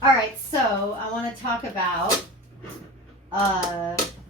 All right, so I want to talk about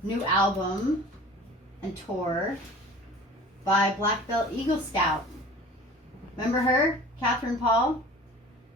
new album and tour by Black Belt Eagle Scout. Remember her, Catherine Paul?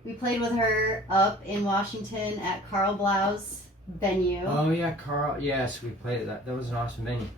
We played with her up in Washington at Carl Blau's venue. Oh yeah, Carl. Yes, we played that. That was an awesome venue.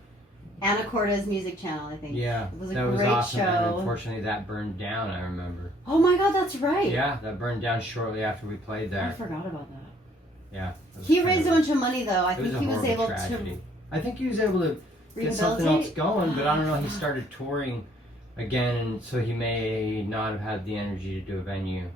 Anacorda's music channel, I think. Yeah, It was a that was great awesome. show. And unfortunately, that burned down. I remember. Oh my God, that's right. Yeah, that burned down shortly after we played I there. forgot about that. Yeah. That He raised a bunch of money though. I It was think a he was horrible able tragedy. to I think he was able to get something else rehabilitate. going, but I don't know. He started touring again, and so he may not have had the energy to do a venue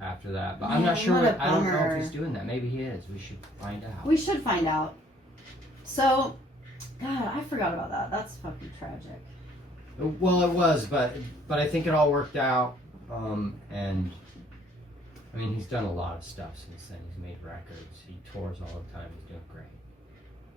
after that. But I'm Man, not sure. what a I don't know bummer. if he's doing that. Maybe he is. We should find out. We should find out. So, God, I forgot about that. That's fucking tragic. Well, it was, but I think it all worked out. And I mean, he's done a lot of stuff since then. He's made records. He tours all the time. He's doing great.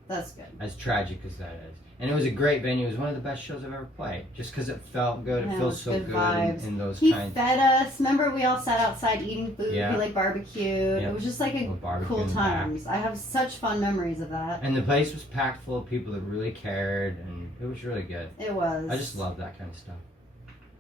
That's good. As tragic as that is. And it was a great venue. It was one of the best shows I've ever played. Just because it felt good. Yeah, It feels so good good vibes. in those He kinds. fed us. Remember, we all sat outside eating food. Yeah. He like barbecued. Yeah. It was just like a Little barbecue cool in the back. times. I have such fun memories of that. And the place was packed full of people that really cared, and it was really good. It was. I just love that kind of stuff.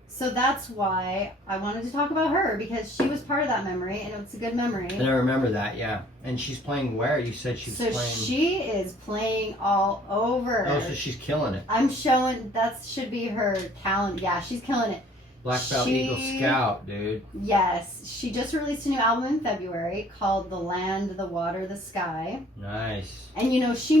So that's why I wanted to talk about her, because she was part of that memory, and it's a good memory. And I remember that, yeah. And she's playing where? You said she was So playing. she is playing all over. Oh, so she's killing it. I'm showing, that should be her talent. Yeah, she's killing it. Black Belt Eagle She- Scout, dude. Yes, she just released a new album in February called The Land, the Water, the Sky. Nice. And you know, she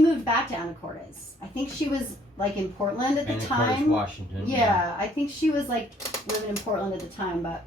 moved back to Anacortes. I think she was like in Portland at the And of time. course, Washington. Yeah, I think she was like living in Portland at the time, but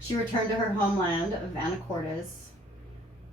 she returned to her homeland of Anacortes,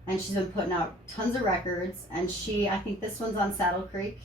and she's been putting out tons of records. And I think this one's on Saddle Creek,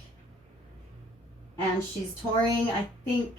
and she's touring. I think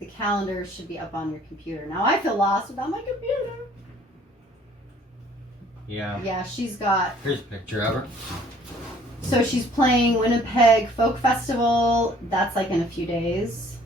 the calendar should be up on your computer. Now I feel lost without my computer. Yeah. Yeah, she's got. Here's a picture of her. So she's playing Winnipeg Folk Festival. That's like in a few days.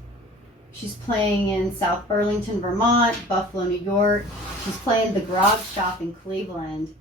She's playing in South Burlington, Vermont, Buffalo, New York. She's playing the Grog Shop in Cleveland.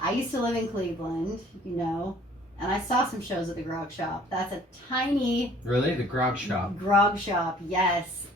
I used to live in Cleveland, you know, and I saw some shows at the Grog Shop. That's a tiny Really? The Grog Shop. Grog Shop, yes.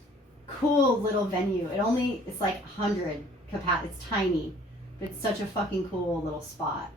Cool little venue. It's like 100 capacity. It's tiny, but it's such a fucking cool little spot.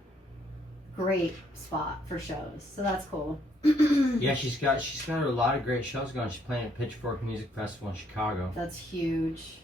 Great spot for shows. So that's cool. Yeah, she's got a lot of great shows going. She's playing at Pitchfork Music Festival in Chicago. That's huge.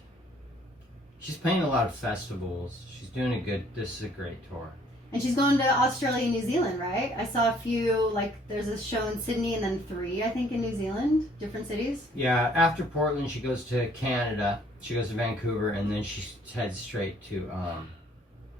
She's playing a lot of festivals. She's doing a good. This is a great tour. And she's going to Australia and New Zealand, right? I saw a few, like, there's a show in Sydney and then 3, I think, in New Zealand. Different cities. Yeah, after Portland, she goes to Canada. She goes to Vancouver, and then she heads straight to.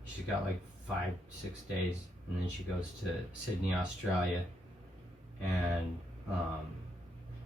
She's got like 5-6 days, and then she goes to Sydney, Australia, and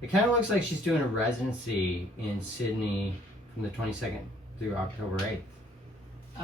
it kind of looks like she's doing a residency in Sydney from the 22nd through October 8th.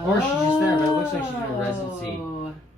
Or she's just there, but it looks like she's doing a residency.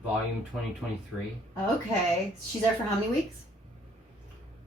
Volume 2023. Okay. She's there for how many weeks?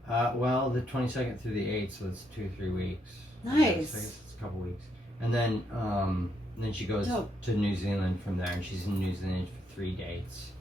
Well, the 22nd through the 8th, so it's 2 or 3 weeks. Nice. So I guess it's a couple weeks. And then she goes Dope. to New Zealand from there, and she's in New Zealand for 3 dates.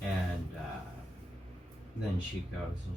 And then she goes and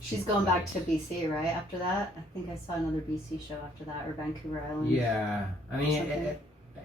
She's going back to BC, right? After that? I think I saw another BC show after that, or Vancouver Island. Yeah. I mean, Something.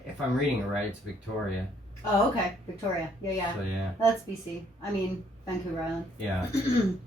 if I'm reading it right, it's Victoria. Oh, okay. Victoria. Yeah, yeah. So, yeah. That's BC. I mean, Vancouver Island. Yeah. Vancouver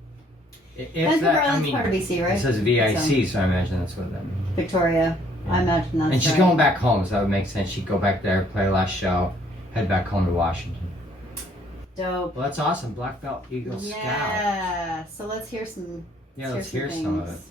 If Island's part of BC, right? It says VIC, so I imagine that's what that means. Victoria. I imagine that's And she's right. going back home, so that would make sense. She'd go back there, play her last show, head back home to Washington. Dope. Well, that's awesome. Black Belt Eagle Scout. Yeah. So let's hear some. Yeah, let's hear some of it. things.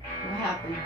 What happened?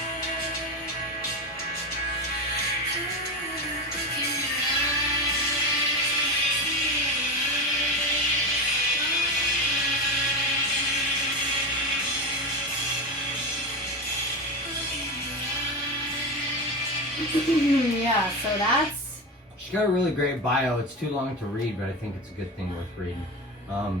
Yeah, so that's She's got a really great bio. It's too long to read, but I think it's a good thing worth reading. But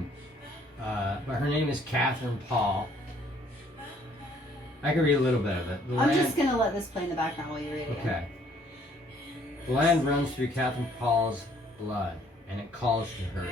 her name is Catherine Paul. I can read a little bit of it. I'm just gonna let this play in the background while you read it. Okay. The land runs through Catherine Paul's blood, and it calls to her.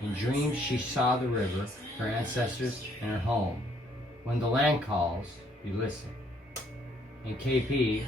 In dreams, she saw the river, her ancestors, and her home. When the land calls, you listen. In KP,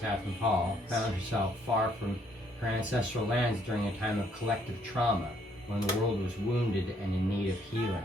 Catherine Paul found herself far from her ancestral lands during a time of collective trauma, when the world was wounded and in need of healing.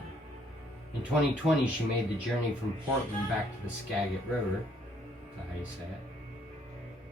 In 2020, she made the journey from Portland back to the Skagit River. Is that how you say it?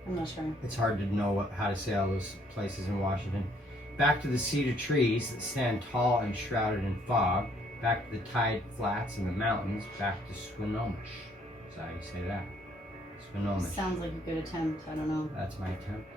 I'm not sure. It's hard to know how to say all those places in Washington. Back to the cedar trees that stand tall and shrouded in fog. Back to the tide flats and the mountains. Back to Swinomish. Is that how you say that? Swinomish. Sounds like a good attempt. I don't know. That's my attempt.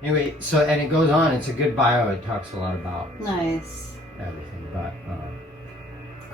Anyway, so, and it goes on. It's a good bio. It talks a lot about Nice. everything. But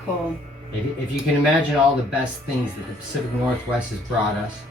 Cool. if you can imagine all the best things that the Pacific Northwest has brought us,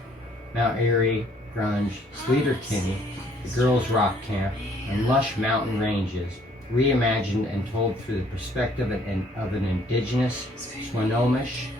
Mount Erie, Grunge, Sleater-Kinney, the Girls Rock Camp, and lush mountain ranges, reimagined and told through the perspective of an indigenous Swinomish,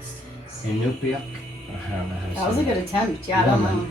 Inupiaq, I don't know how to say That was a good attempt. Yeah, I don't know.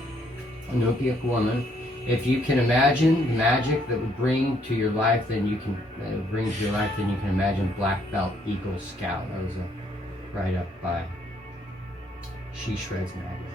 Inupiaq woman. If you can imagine the magic that would bring to your life, then you can imagine Black Belt Eagle Scout. That was a write-up by She Shreds magazine.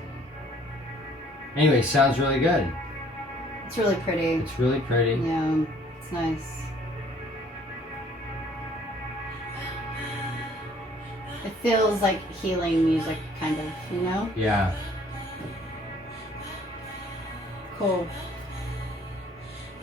Anyway, sounds really good. It's really pretty. It's really pretty. Yeah, it's nice. It feels like healing music, kind of, you know? Yeah. Cool.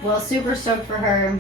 Well, super stoked for her.